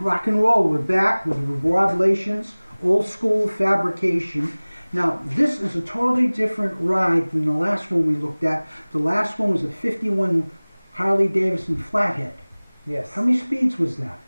rock and roll. We're back with Rob Lations, old school fabrication. Now, this is a totally different ride than the last one we looked at. The last one was a 51 Harley Davidson flathead. Yes. How many speeds was that?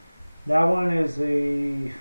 That one is a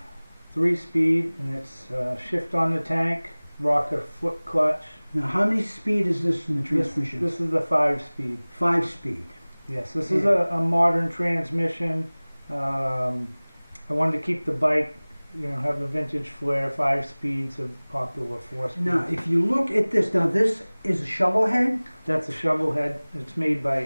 3-speed, and it's shift on the tank, rocker foot clutch. Now, how many speed is this in the transmission? This is the 5-speed. 5-speed. Yes, this is a modern transmission. I wanted to keep the bike, have a vintage flair. 5 speeds of popular 4 speeds. Now, if you look at this, now this is a shovel head? That's a shovel head. It's made by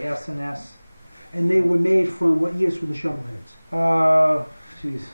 S&S. And they were made from, what years were the shovel heads? Geez,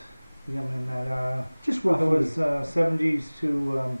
you got me on that. Just roughly. It was 70s to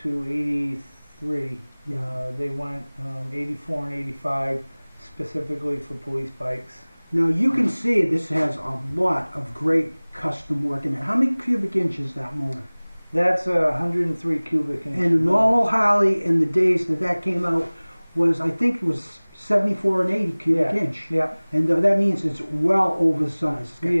83. Yeah. They went 84 and 85 specifically for police bikes. Now you can see this has a lot of great custom work in it. How many cubic inches that motor? That's 103 cubic inches. And a normal Harley in the days that came out was, I think it was 74 and 80 cubic inch. Yeah. And that means it's well oversized. It's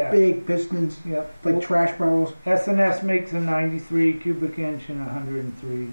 got big pistons, like trash barrels. S&S makes a 93 cubic inch and 103.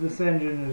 This engine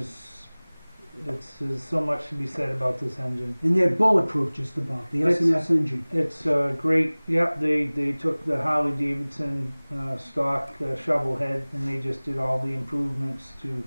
there's so much to be said about this engine. And they're bulletproof, just about, the S&S engine. It's great. Yep, they took the Harley Davidson stock shovel head, and they just did all the improvements to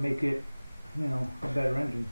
make it, a better engine.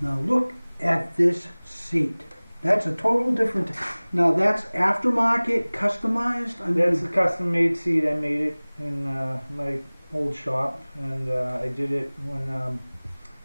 Now look at this seat. That's a total different. Now that's aftermarket, customized. That's a custom-made seat. I made it in my old shop, and I did it when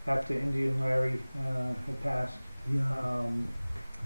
after Indian Larry had passed. Yeah.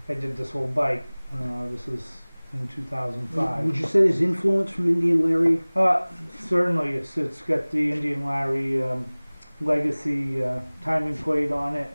I did this whole bike. This was in 2005. Would you say there's influence from Indian Larry? Certainly, it's got the Indian Larry legacy timing plate on it.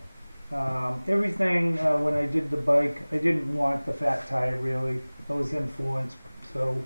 Everything when I did the bike, I didn't want the fat tire really. I was influenced. So.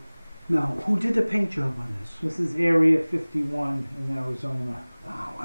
Now, who did the paint job on this? This is Area 51 in Arizona. Wow,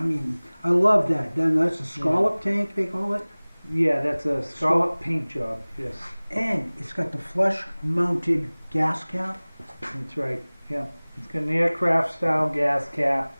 I love that. Then that's a scallop tank, they call it? Yeah, that's a scallop paint job, yes. And it's got the flush-mounted gas cap? That's right, yeah. It's got an aircraft-style gas cap.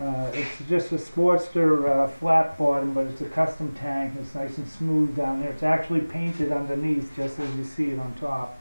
It's just a Sportster flat bottom, but it's a custom tank. It's nice and smooth down there. It's actually painted underneath, just as you see it on top.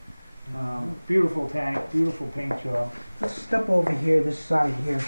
Beautiful tank, beautiful paint job. Let's step over here, this side here.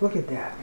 Look at that.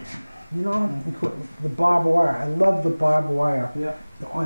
The barbed wire. I love the barbed wire. Yeah.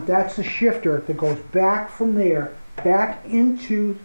That's a shifter that goes back from there, back into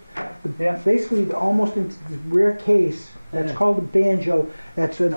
basically almost into the rear case. That's called a banjo. That's an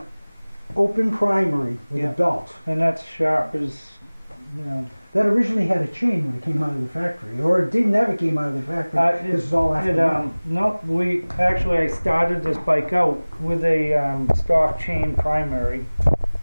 open primary with a belt. And that's sharp as, That originally had a chain when it came out of the factory, or it never came out of the factory. This is all after. No, I started this bike out with a stock chain primary,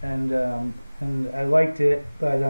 and I liked it, but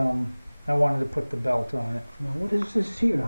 I wanted to put the belt on it. Now, what is this here?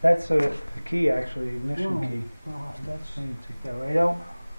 That's a key, actually, ignition key. Wow, Take that right out.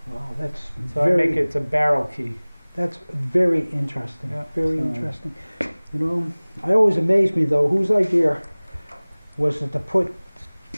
Wow, that's so I make it's a barrel key. That's very interesting. Yeah, very interesting. I always amazed me though, whose idea was it to put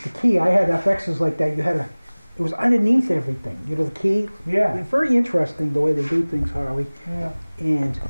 the key? I had FXs like that. It was underneath everything. The key. Yeah. It's very interesting the way they do things, Harley. Yeah. And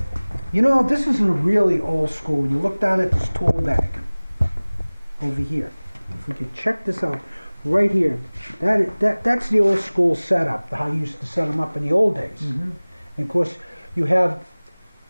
this is a really old school. When you look down at this tool bag over here, if we could check this out, right here, that's the old school setup. How you used to set them up in the old days. Mm-hmm. And of course, you have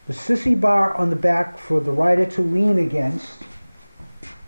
the sissy bar on the back for the rider to lean against.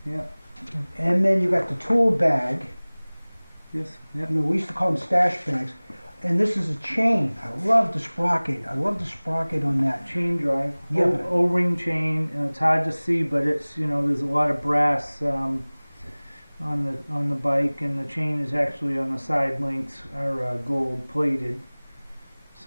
Yeah. And then you got the tool bag. Yes. Yeah. We used to call them stash bags. And this is a chain. I love the sprocket. On that. Chain drive. Yeah. O-ring chain. It's hard to see, but it's, there's a lot of brass on the bike, and the chain is actually on the side links are gold plated.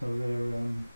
So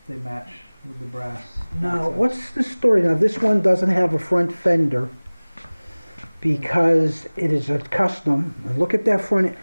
they match with the brass. Now, what's the story? Now, this one doesn't have a front fender because it is a custom. And look at that front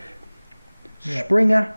Springer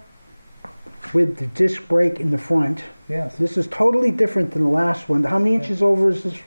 with the disc brake in the front. Yes. This is totally different than the last one. How many inches over is this?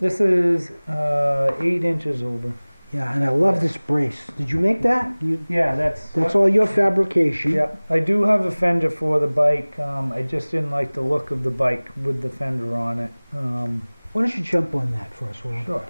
This is 8 inches over. Yeah, and I love this brace. Did you make that? Yeah, That's all your fabrication. Yep. I do have a fender for the bike. I just didn't like the look of the bike with the fender on it. Why don't you jump on that for us, Will? Sure.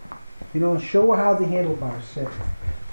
You know, show her how the handlebars sit.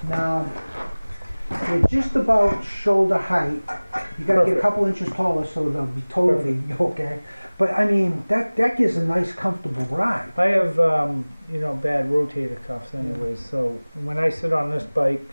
Now, they're just about shoulder height. You gotta get a couple inches taller so they'll be totally okay. But I mean, that gives a nice, comfortable ride. I have, bad rotator cuffs anyways, so when I sit on this bike,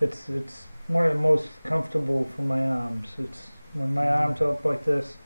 it's one of the most comfortable for my arms. It's when my arms are up like this,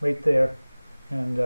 right there, and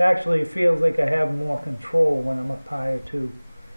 actually it feels like I have more control when I'm up higher too.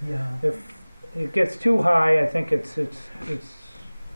Yeah. If it gets too high, I think it's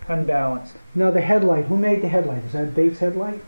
unbalanced. Now the headlight, who made the headlight? Is that a Bates headlight?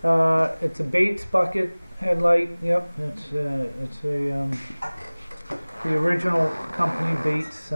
It's a Bates bucket headlight. Yep, it's the original company Bates.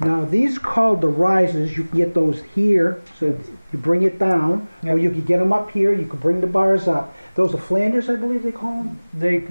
Now these called the risers. You can get those here, so you bring it down, or you could get them up here. You could bring the bars up. Those are Flanders, I believe they call them. They're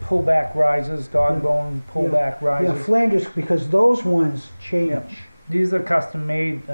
pullback risers, dog bone pullback risers. Yeah, Flanders, because those ones change. Yep. These are custom made.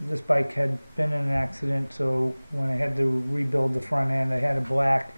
This bike had been in an accident, so when I had to rebuild the front end, I had a black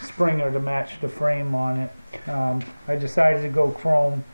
Springer to match the frame on it. I decided to go chrome.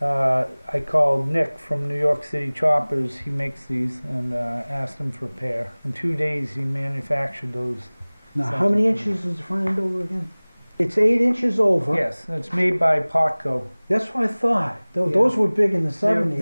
I called Nick from New York City Choppers. He makes these, and asked him for a pair. In 2 days, he manufactured those. Now, how many inches is the front end over again? It's 8 inches over. Yes, it's made by Potco. That's what I thought. Those were big in the 70s.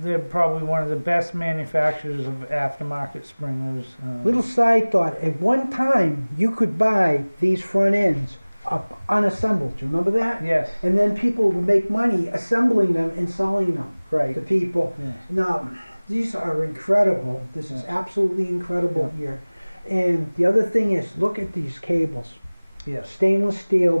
They're probably one of the best manufacturers of aftermarket springers. Little side thought, at one time you could buy these front ends up unassembled. Do you remember that? Yes. And then people would make money assembling them and selling them Right. to people. Yes. Now, these are incredible. This is absolutely incredible here. And the other thing is, look at these cables. Yes. Stainless steel,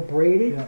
braided. Yeah.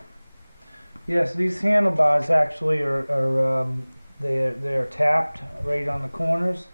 Yes, these handlebars actually they're tapped right on the corners,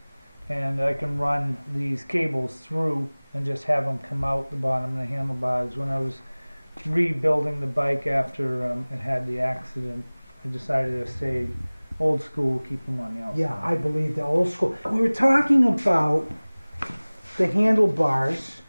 and I can run these cables through and just have them come out the bottom of the handlebars. When I was rebuilding the bike after it had the accident, I decided to stay old school, keep them on the outside. Yeah, I believe the old school. We were talking about the handlebars,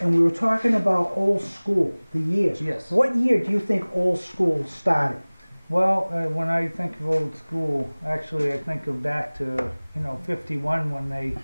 and we were talking about old school, the years. Yes. What year do you think old school started? Well, when I think of old school, actually I think of back to 51 when they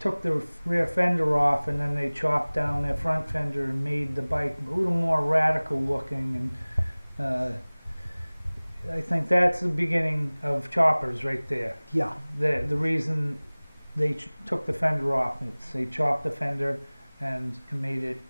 took the rear fender off and then they chopped down their front fender and made the bike a little more radical looking, and I think that's the beginning of choppers right there. Yeah. The reason they took the fender off, they chopped the fender and made it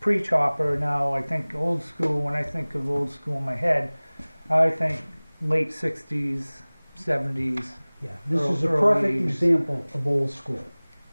pre-chopper. Now I think old school, when I think of old school in my head, I think late 60s, 70s. Yeah, this is a perfect example of old school.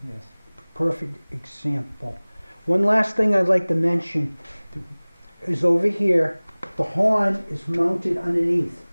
Yes. Perfect example. One last thing I'd like to mention is over here, the horn is mounted underneath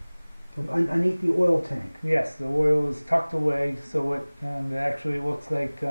the oil tank. Yes, the oil is tucked away, so it actually looks like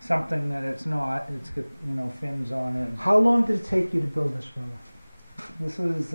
something that it's not. It's got fins on it. How long did it take you to build this, brother? This is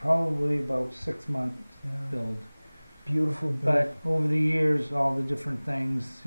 probably about 6 months build. Beautiful build. But over the years, all the different things,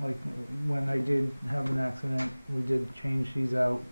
like when I did have an accident, we did change these out.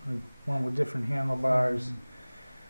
One with different handlebars.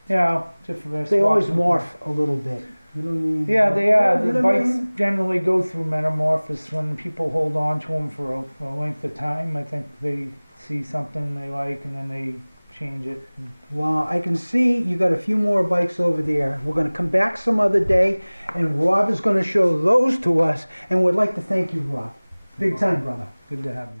Different. They always morph a little bit. You know what I mean? Yeah, they are. You The know what I bikes mean? generally go through metamorphosis when people hold on to them for a length of time. I think they see something they like and then they change it. Well, I can see you got a few more bikes over there. We're going to come back some other day, and Rob is going to show those to us. And we'd like to thank you, Rob. Big time, brother. Good to have you.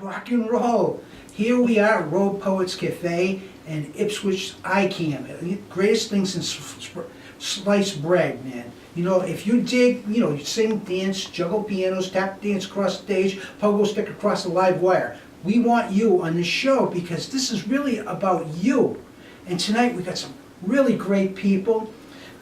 Rock and roll. Here we are at Road Poets Cafe and Ipswich ICAM. Greatest thing since sliced bread, man. If you dig, you sing, dance, juggle pianos, tap dance across stage, pogo stick across the live wire. We want you on the show because this is really about you. And tonight we got some really great people.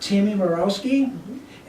Tammy Murawski,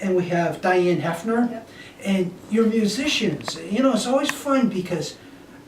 and we have Diane Heffner. And you're musicians. It's always fun because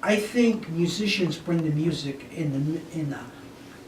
I think musicians bring the music in the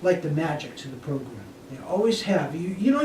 like the magic to the program. They always have. You know,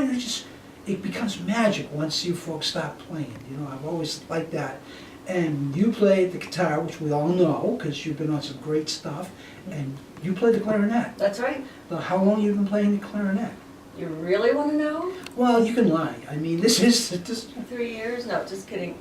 it becomes magic once you folks start playing. You know, I've always liked that. And you played the guitar, which we all know, because you've been on some great stuff, and you played the clarinet. That's right. Now, how long have you been playing the clarinet? You really want to know? Well, you can lie. I mean, this is, 3 years? No, just kidding.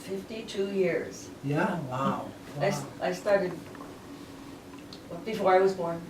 52 years. yeah, wow. I started before I was born.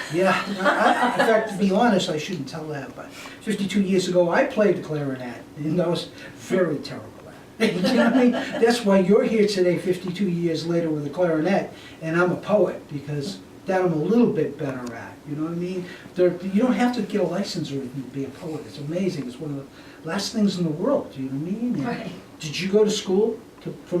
Yeah, in fact, to be honest, I shouldn't tell that, but 52 years ago, I played the clarinet, and I was very terrible at it. You know what I mean? That's why you're here today, 52 years later, with the clarinet, and I'm a poet, because that I'm a little bit better at, you know what I mean? You don't have to get a license or anything to be a poet. It's amazing. It's one of the last things in the world, you know what I mean? And Right. did you go to school for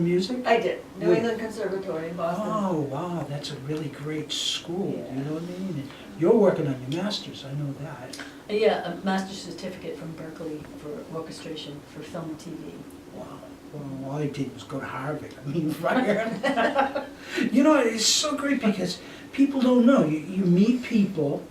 music? I did. New England Conservatory in Boston. Oh, wow, that's a really great school, Yeah. you know what I mean? And you're working on your master's, I know that. Yeah, a master's certificate from Berkeley for orchestration for film and TV. Wow. Well, all I did was go to Harvard. I mean, right. You know, it's so great because people don't know. You meet people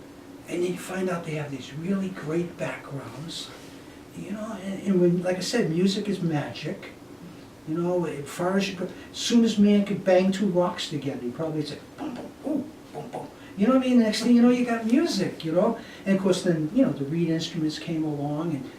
and you find out they have these really great backgrounds. You know, and when, like I said, music is magic. You know, as far as you go, as soon as man could bang two rocks together, he probably say, boom, boom, ooh, boom, boom. You know what I mean? Next thing you know, you got music, you know? And of course then, you know, the reed instruments came along and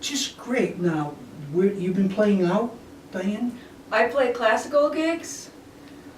just great. Now, you've been playing out, Diane? I play classical gigs.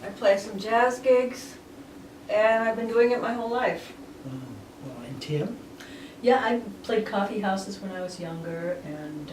I play some jazz gigs. And I've been doing it my whole life. Well, and Tim? Yeah, I played coffee houses when I was younger and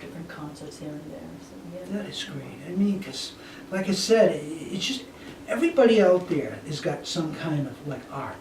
different concerts here and there. So, yeah. That is great. I mean, because, like I said, it's just, everybody out there has got some kind of, like, art.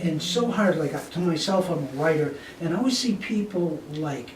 And so hard, like, to myself, I'm a writer, and I always see people, like,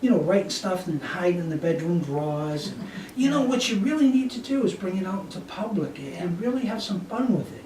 you know, writing stuff and hiding in the bedroom drawers. And, you know, what you really need to do is bring it out into public and really have some fun with it.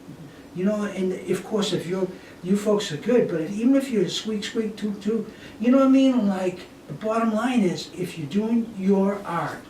You know, and of course, if you folks are good, but even if you're squeak, squeak, toot, toot, you know what I mean? Like, the bottom line is, if you're doing your art,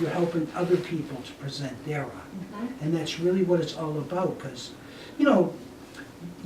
you're helping other people to present their art. And that's really what it's all about, because, you know,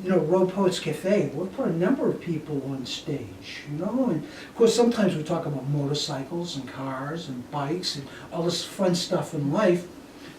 Road Poets Cafe, we'll put a number of people on stage, you know, and of course sometimes we talk about motorcycles and cars and bikes and all this fun stuff in life.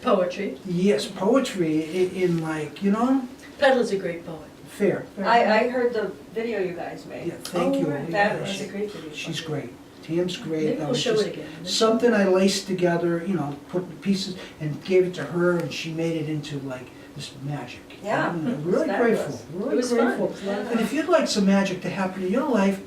Poetry. Yes, poetry in like, you know, Peddlar's a great poet. fair. I heard the video you guys made. Yeah, thank you. Right. Yeah, That's a great video. she's great. Tam's great. Maybe That we'll was show just it again. something I laced together, you know, put the pieces and gave it to her, and she made it into like this magic. Yeah, I'm really it's grateful. fabulous. Really It was fun. grateful. It was a lot of And fun. if you'd like some magic to happen in your life,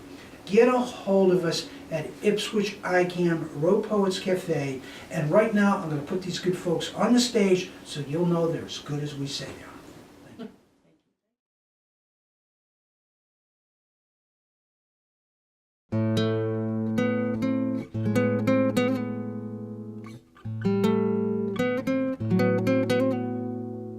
get a hold of us at Ipswich ICAM Road Poets Cafe. And right now, I'm going to put these good folks on the stage so you'll know they're as good as we say they are.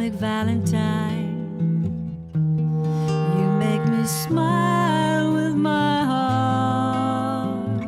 comic Valentine. You make me smile with my heart.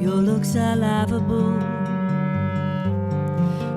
Your looks are laughable,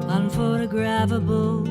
unphotographable,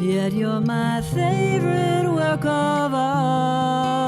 yet you're my favorite work of art.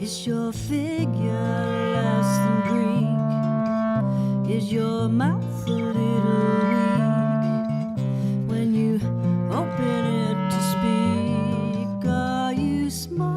Is your figure less than Greek? Is your mouth a little weak when you open it to speak? Are you smart?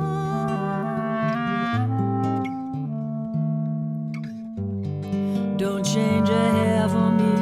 Don't change a hair for me,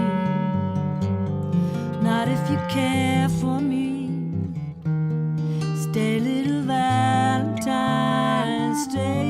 not if you care for me. Stay, little Valentine, stay.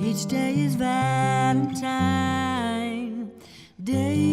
Each day is Valentine Day.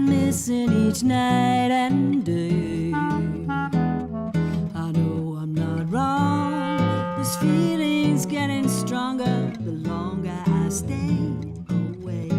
Missing each night and day. I know I'm not wrong. This feeling's getting stronger the longer I stay away.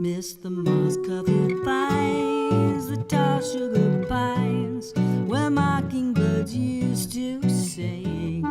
Miss the moss-covered pines, the tall sugar pines, where mockingbirds used to sing.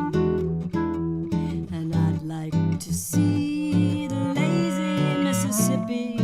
And I'd like to see the lazy Mississippi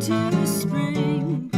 to spring.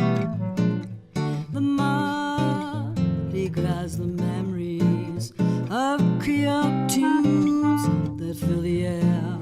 The Mardi Gras, the memories of Creole tunes that fill the air.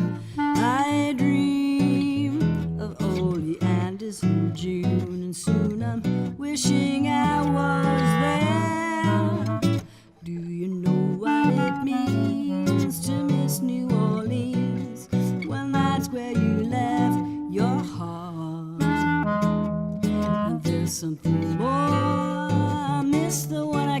I dream of Ole Anders in June, and soon I'm wishing I was there. Do you know what it means to miss New Orleans? Well, that's where you left your heart. And there's something more. I miss the one I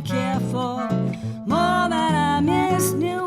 care for more than I miss New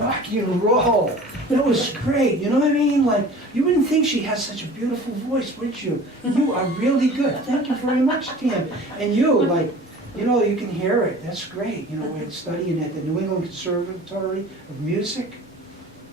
rocky and roll. It was great, you know what I mean? Like, you wouldn't think she has such a beautiful voice, would you? You are really good. Thank you very much, Tam. And you, like, you know, you can hear it. That's great. You know, we're studying at the New England Conservatory of Music.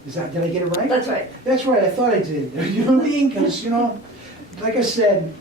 Did I get it right? That's right. That's right, I thought I did. You know what I mean? Because, you know, like I said,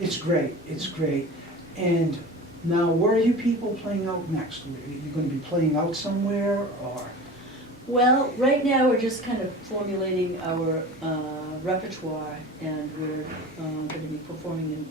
it's great. It's great. And now, where are you people playing out next? Are you going to be playing out somewhere, or? Well, right now we're just kind of formulating our repertoire, and we're going to be performing in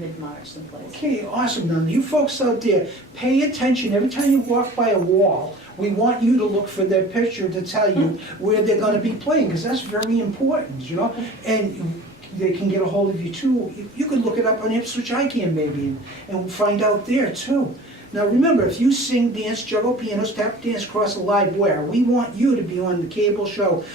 mid-March someplace. Okay, awesome. Now, you folks out there, pay attention. Every time you walk by a wall, we want you to look for their picture to tell you where they're going to be playing, because that's very important, you know? And they can get a hold of you, too. You can look it up on Ipswich ICAM, maybe, and find out there, too. Now, remember, if you sing, dance, juggle pianos, tap dance, cross a live wire, we want you to be on the cable show,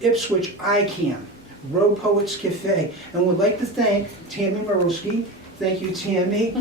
Ipswich ICAM. Road Poets Cafe. And would like to thank Tammy Murawski, thank you Tammy,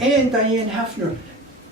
and Diane Heffner.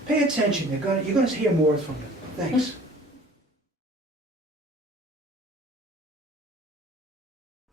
Pay attention, you're going to hear more from them. Thanks.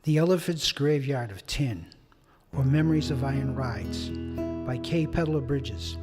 The Elephant's Graveyard of Tin, or Memories of Iron Rides, by Peddlar Bridges,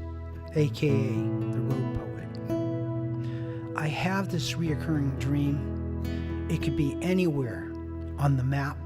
a.k.a. the Road Poet. I have this reoccurring dream. It could be anywhere on the map.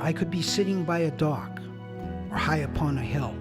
I could be sitting by a dock or high upon a hill,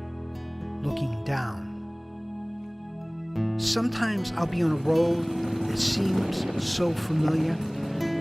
looking down. Sometimes I'll be on a road that seems so familiar.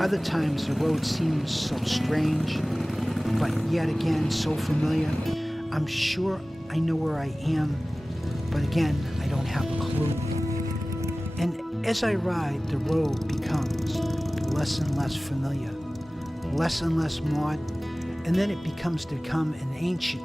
Other times the road seems so strange, but yet again so familiar. I'm sure I know where I am, but again, I don't have a clue. And as I ride, the road becomes less and less familiar, less and less modern, and then it becomes to become an ancient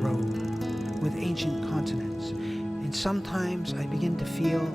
road with ancient continents. And sometimes I begin to feel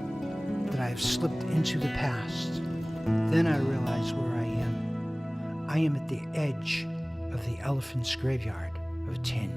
that I have slipped into the past. Then I realize where I am. I am at the edge of the Elephant's Graveyard of Tin,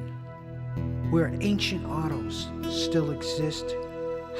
where ancient autos still exist,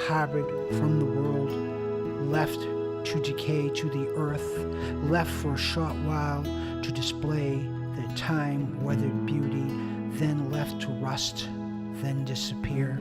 harbored from the world, left to decay to the earth, left for a short while to display their time-weathered beauty, then left to rust, then disappear.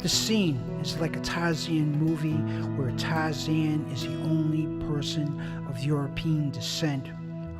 The scene is like a Tarzan movie where Tarzan is the only person of European descent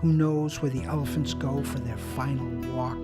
who knows where the elephants go for their final walk,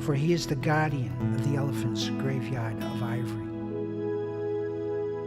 for he is the guardian of the elephant's graveyard of ivory.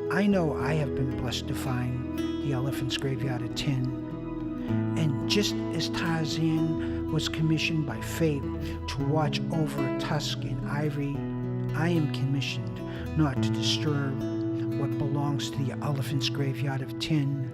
I know I have been blessed to find the elephant's graveyard of tin, and just as Tarzan was commissioned by fate to watch over Tuscan ivory, I am commissioned not to disturb what belongs to the elephant's graveyard of tin.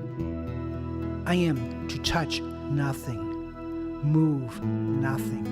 I am to touch nothing, move nothing,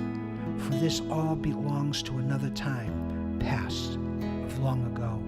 for this all belongs to another time, past, of long ago.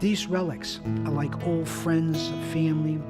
These relics are like old friends of family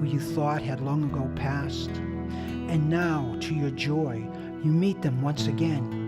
who you thought had long ago passed, and now, to your joy, you meet them once again.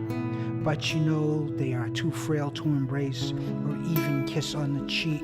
But you know they are too frail to embrace or even kiss on the cheek.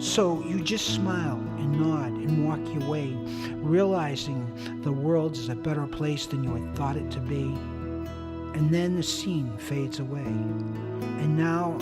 So you just smile and nod and walk your way, realizing the world is a better place than you had thought it to be. And then the scene fades away. And now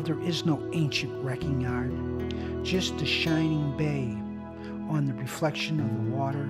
there is no ancient wrecking yard, just a shining bay on the reflection of the water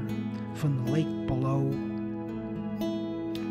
from the lake below.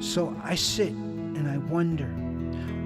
So I sit and I wonder,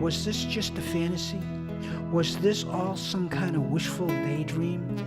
was this just a fantasy? Was this all some kind of wishful daydream?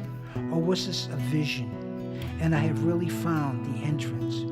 Or was this a vision? And I have really found the entrance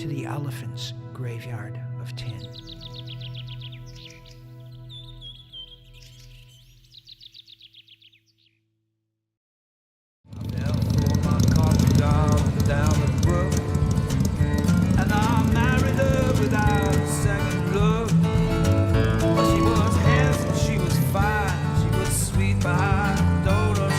to the elephant's graveyard of tin.